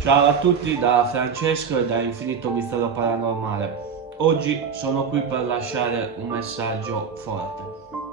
Ciao a tutti da Francesco e da Infinito Mistero Paranormale. Oggi sono qui per lasciare un messaggio forte,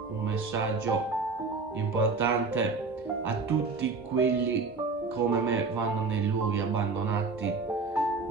un messaggio importante a tutti quelli come me vanno nei luoghi abbandonati,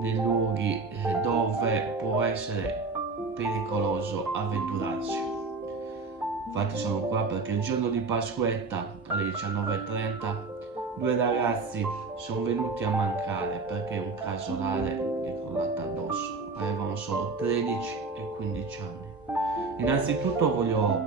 nei luoghi dove può essere pericoloso avventurarsi. Infatti sono qua perché il giorno di Pasquetta alle 19:30 due ragazzi sono venuti a mancare perché un casolare gli è crollato addosso. Avevano solo 13 e 15 anni. Innanzitutto voglio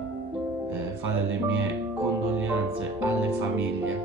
fare le mie condoglianze alle famiglie,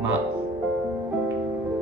ma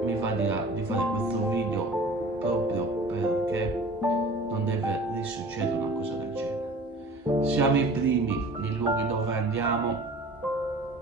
mi va di fare questo video proprio perché non deve risuccedere una cosa del genere. Siamo i primi nei luoghi dove andiamo,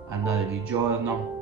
andare di giorno,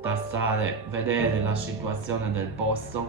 tastare, vedere la situazione del posto,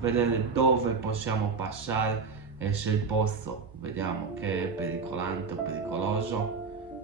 vedere dove possiamo passare e se il posto vediamo che è pericolante o pericoloso,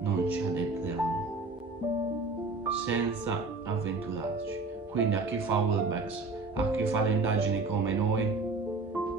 non ci addentriamo senza avventurarci. Quindi a chi fa urbex, a chi fa le indagini come noi,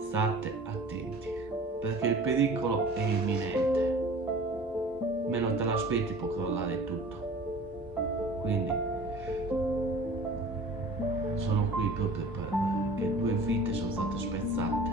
state attenti, perché il pericolo è imminente. Meno te l'aspetti può crollare tutto. Quindi sono qui proprio perché due vite sono state spezzate.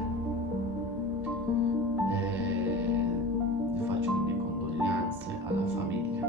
Vi faccio le mie condoglianze alla famiglia.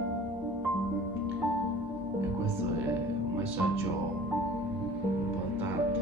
E questo è un messaggio importante,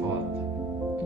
forte,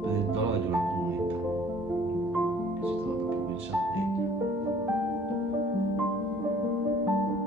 per il dolore di una comunità che si trova proprio qui in Sardegna.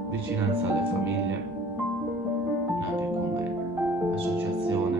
Vicinanza alle famiglie, anche come associazione,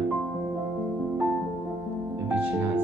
e vicinanza